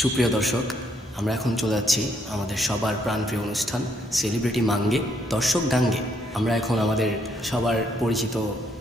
সুপ্রিয় দর্শক, আমরা এখন চলে যাচ্ছি আমাদের সবার প্রাণপ্রিয় অনুষ্ঠান সেলিব্রিটি মাঙ্গে দর্শক গাঙ্গে। আমরা এখন আমাদের সবার পরিচিত,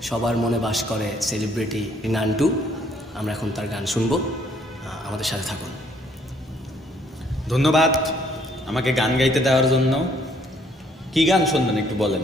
সবার মনে বাস করে সেলিব্রিটি নান্টু, আমরা এখন তার গান শুনবো। আমাদের সাথে থাকুন। ধন্যবাদ আমাকে গান গাইতে দেওয়ার জন্য। কি গান শুনবেন একটু বলেন।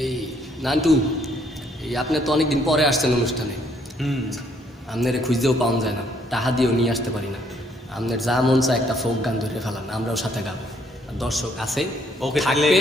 এই নান্টু, এই আপনি তো অনেকদিন পরে আসছেন অনুষ্ঠানে, আপনার খুঁজতেও পাওয়া যায় না, টাহা দিয়েও নিয়ে আসতে পারি না। আপনার যা মন চায় একটা ফোক গান ধরে ফেলান, আমরাও সাথে গাবো। আর দর্শক আছে, ওকে থাকবে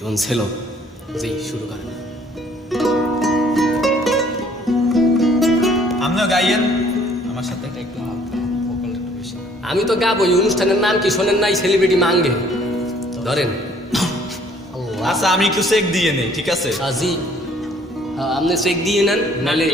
এবং ছিল। জি, শুরু করেন। আপনিও গাইয়েন আমার সাথে। আমি তো গাবো। এই অনুষ্ঠানের নাম কি শোনেন নাই? সেলিব্রিটি মাঙ্গে। ধরেন। আচ্ছা, আমি একটু চেক দিয়ে নেই, ঠিক আছে? জি, আপনি চেক দিয়ে নেন, নাহলে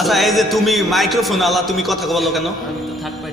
আচ্ছা, এই যে তুমি মাইক্রোফোন আলা, তুমি কথা বলো কেন?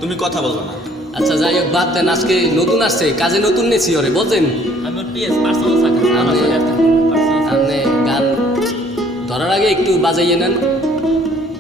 তুমি কথা বলো না। আচ্ছা যাই হোক, বাদ দেন। আজকে নতুন আসছে, কাজে নতুন নেছি ওরে, বলছেন? আপনি গান ধরার আগে একটু বাজাইয়ে নেন,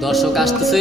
দর্শক আসতেছে,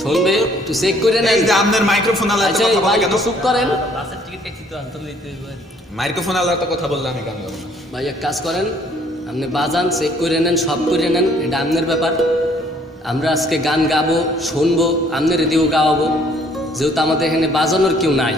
শুনবে, একটু চেক করে নেন। আপনার মাইক্রোফোন আলা কথা বলে কেন? চুপ করেন। মাইক্রোফোন আলা তো কথা বললে আমি গান গাবো না। ভাই এক কাজ করেন, আপনি বাজান, চেক করে নেন, সব করে নেন, এটা আপনার ব্যাপার। আমরা আজকে গান গাবো, শুনবো, আপনার দিয়েও গাওয়াবো, যেহেতু আমাদের এখানে বাজানোর কেউ নাই।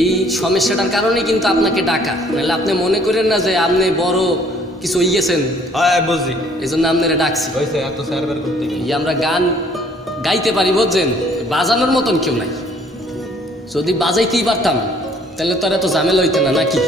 এই সমস্যাটার কারণেই কিন্তু আপনাকে ডাকা, নাহলে আপনি মনে করেন না যে আপনি বড় কিছু ইয়েছেন, বুঝছি, এই জন্য আপনারা ডাকছি। আমরা গান গাইতে পারি, বুঝছেন, বাজানোর মতন কেউ নাই। যদি বাজাইতেই পারতাম তাহলে তো আর এত ঝামেলা হইতে না, নাকি?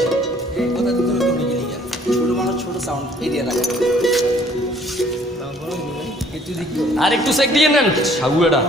আর একটু চেক দিয়ে নেন সাগুয়াটা।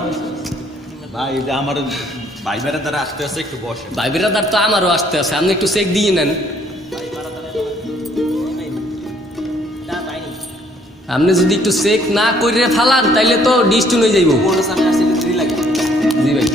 ভাই, এটা আমার ভাই বেড়াদার আসতে আছে, একটু বসে। ভাই বেড়াদার তো আমারও আসতে আছে, আপনি একটু চেক দিয়ে নেন। আপনি যদি একটু চেক না করে ফালান তাইলে তো ডিস্টুন হয়ে যাইব। জি ভাই,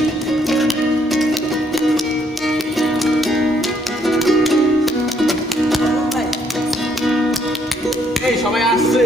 সবাই আসছে,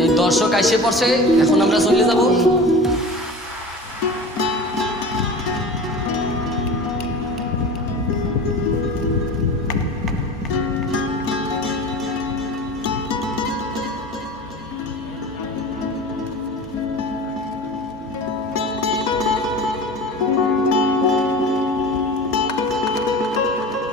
এই দর্শক আইসে পড়ছে, এখন আমরা চলে যাব।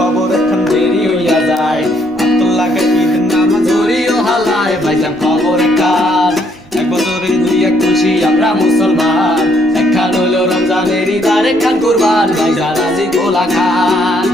খবর এখন দেরি হইয়া যায় আব্দুল্লাহকে ঈদ নামাজ ধরিও হালায় ভাইজান খবর এখন এক বছরে দুই এক খুশি আমরা মুসলমান একখান হইল রমজানের ঈদ আর একখান কুরবান ভাইজান আজি গোলা খান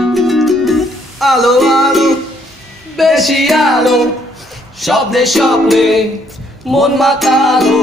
আলো আলো বেশি আলো স্বপ্নে স্বপ্নে মন মাতালো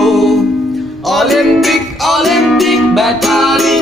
অলিম্পিক অলিম্পিক ব্যাটারি